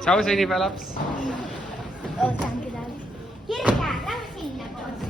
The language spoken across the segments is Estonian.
Tšau, sünnipäevalaps. Ootangi tal. Kirke, lähme sinna koos.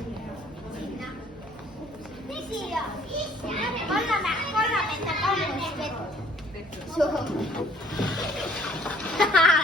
Sinna. Nii siia. Kollame enda kannust vett. Suhu.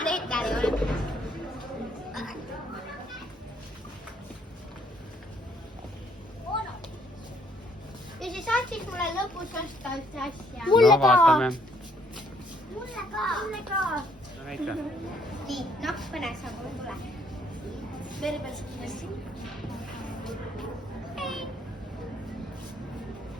Reetel ei ole. Ja siis saatsis mulle lõpus osta ühte asja. No vaatame. Mulle ka. Näita. Nii, põnev saab mul tule. Veripõlsk kindlasti.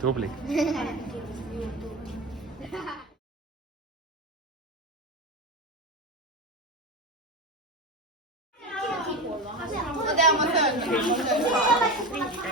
Tubli.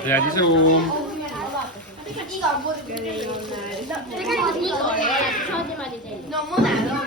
Head isu. Iga burgeri on... Tegelikult Igor ei ole, sa oled niimoodi teinud. No mõned on.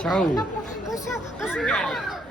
Tšau. Kas sa...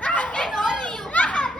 Läheb oli ju. Läheb.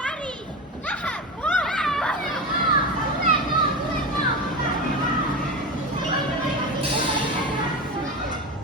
Päri. Läheb.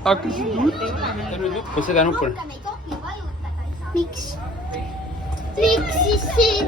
Hakkasid nutma. Kus seda nuppu? Miks? Miks siis see?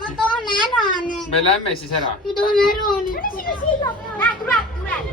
Ma toon ära nüüd. Me lähme siis ära. Ma toon ära nüüd. Lähme sinna silla peale. Näe, tuleb. Lähme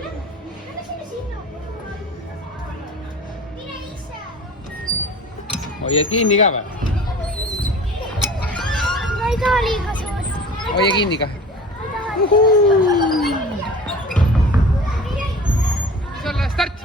sinna silla peale. Mine ise. Hoia kinni ka või? Ma ei taha liiga suurt. Hoia kinni ka. Sulle start!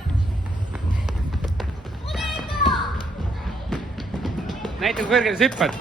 Näita, kui kõrgele sa hüppad.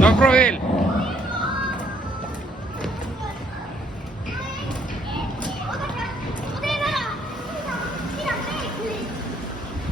No proovi veel.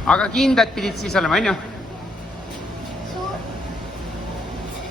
Aga kindad pidid siis olema, on ju?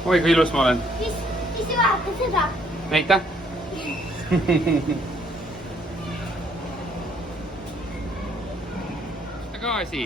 Oi, kui ilus ma olen. Mis vaata seda? Näita. Tagasi.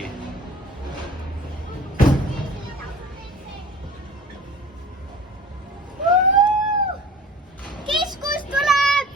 Kiskus tuleb!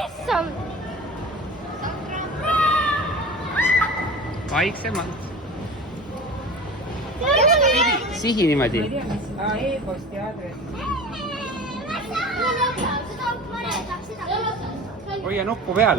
Issand! Vaiksemalt. Sihi niimoodi. E-posti aadress. Hoia nuppu peal.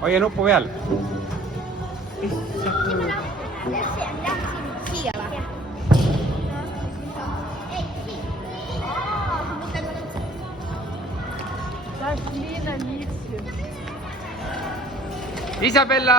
Hoia nuppu peal. Siia või? Isabella!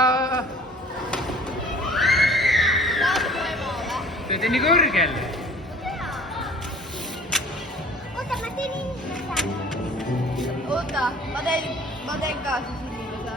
Te olete nii kõrgel. Oota, ma teen inimese. Oota, ma teen ka siis inimese.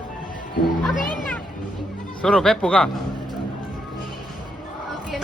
Aga enne. Suru Peppu ka.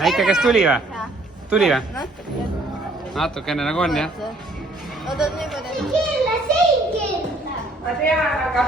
Näita, kas tuli või? Tuli või? Natukene nagu on, jah? Oota, niimoodi. Kella, sein kella. Ma tean, aga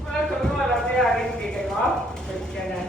mul hakkab jumala pea ringi käima appikkene.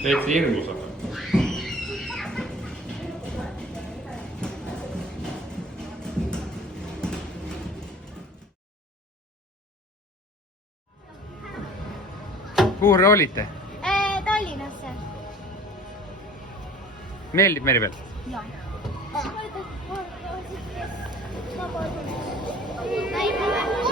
Täitsa hirmus on. Kuhu roolite? Tallinnasse. Meeldib meri peal? Jaa.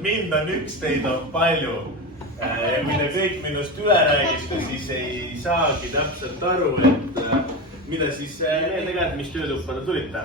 Mind on üks, teid on palju. Ja kui te kõik minust üle räägiste, siis ei saagi täpselt aru, et mida siis meelde ka, et mis töötuppale tulite.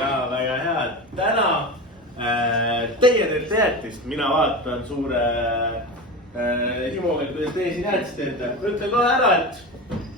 Ja väga hea. Täna teie teete jäätist. Mina vaatan suure himuga, kuidas teie siin jäätist teete. Ütlen kohe ära, et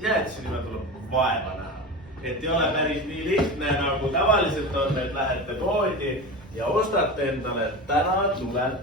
jäätise nime tuleb vaeva näha. Et ei ole päris nii lihtne, nagu tavaliselt on, et lähete poodi ja ostate endale, täna tuleb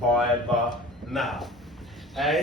vaeva näha.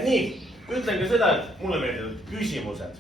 Nii, ütlen ka seda, et mulle meeldivad küsimused.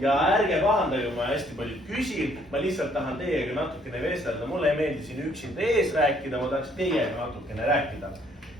Ja ärge pahandage, ma hästi palju küsin. Ma lihtsalt tahan teiega natukene vestelda. Mulle ei meeldi siin üksinda ees rääkida, ma tahaks teiega natukene rääkida.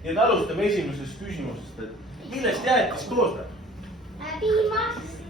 Nii et alustame esimesest küsimusest, et millest jäätis koosneb?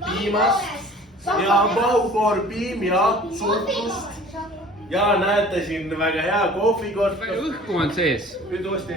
Piimast ja paukoor, piim ja suhkrust. Ja näete siin väga hea kohvikord. Õhku on sees. Nüüd uuesti.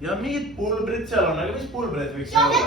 Ja mingid pulbrid seal on, aga mis pulbrid võiks olla?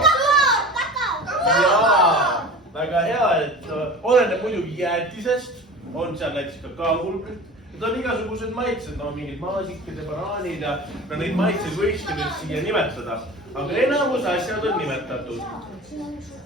Jaa, väga hea, et oleneb muidugi jäätisest. On seal näiteks kakaopulbrid. Need on igasugused maitsed, no mingid maasikid ja banaanid ja neid maitseid võikski nüüd siia nimetada. Aga enamus asjad on nimetatud.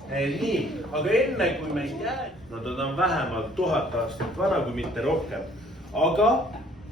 Nii, aga enne kui me jäätis, no ta on vähemalt 1000 aastat vana, kui mitte rohkem. Aga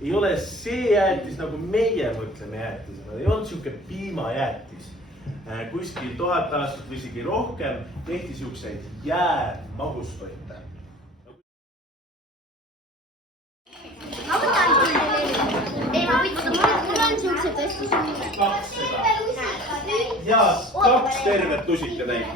ei ole see jäätis, nagu meie mõtleme jäätisena. Ei olnud siuke piimajäätis. Kuskil 1000 aastat või isegi rohkem tehti siukseid jäämagustoite. Mul on siuksed hästi suured. 200. Ja 2 tervet lusikatäit.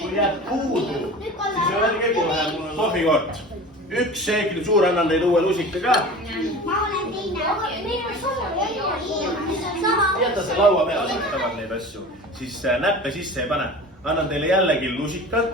Kui jääb puudu, siis öelge kohe, mul on kohvikord. 1 seekli suur, annan teile uue lusika ka. Ma olen teine. Jäta see laua peale, saavad neid asju. Siis näppe sisse ei pane. Annan teile jällegi lusikad.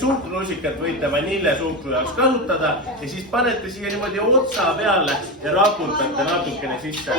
Suhkrulusikat võite vaniljesuhkru jaoks kasutada ja siis panete siia niimoodi otsa peale ja raputate natukene sisse.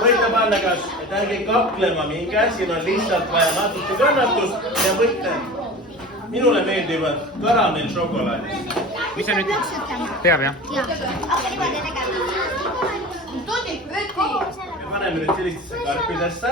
Võite panna ka, et ärge kaklema minge, siin on lihtsalt vaja natuke kannatust ja võite. Minule meeldivad karamell šokolaadis. Mis sa nüüd teab, jah? Aga niimoodi tegema. Me paneme nüüd sellistesse karpidesse.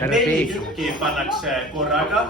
4 tükki pannakse korraga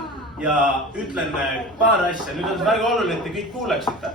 ja ütlen paar asja. Nüüd on väga oluline, et te kõik kuuleksite.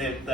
Need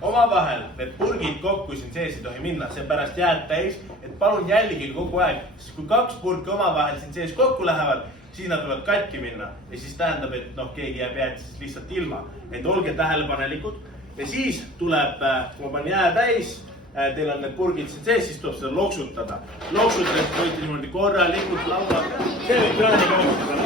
omavahel, need purgid kokku siin sees ei tohi minna, seepärast jääd täis, et palun jälgige kogu aeg. Sest kui 2 purki omavahel siin sees kokku lähevad, siis nad võivad katki minna ja siis tähendab, et keegi jääb jäätisest lihtsalt ilma. Et olge tähelepanelikud ja siis tuleb, kui ma panen jää täis, teil on need purgid siin sees, siis tuleb seda loksutada. Loksutades võite niimoodi korralikult laua. See võib kraaniga loksutada.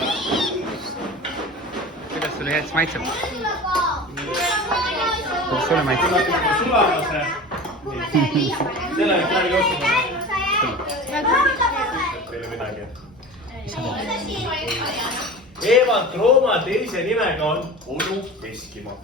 Kuidas sulle jäätis maitseb? Kuidas sulle maitseb? Sulamase. Selle võib kraaniga loksutada. Teile midagi. Evald Rooma teise nimega on Onu Eskimo.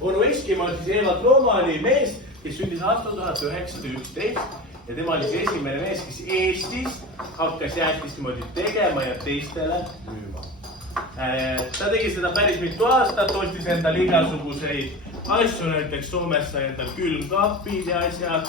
Onu Eskimo on siis Evald Rooma oli mees, kes sündis aastal 1911 ja tema oli see esimene mees, kes Eestis hakkas jäätist niimoodi tegema ja teistele müüma. Ta tegi seda päris mitu aastat, ostis endale igasuguseid asju, näiteks Soomes sai endal külmkapid ja asjad.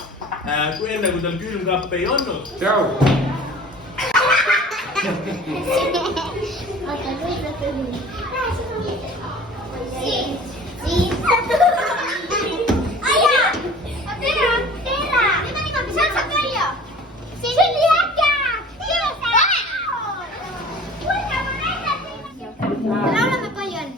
Kui enne, kui tal külmkappe ei olnud. Tšau! Siis.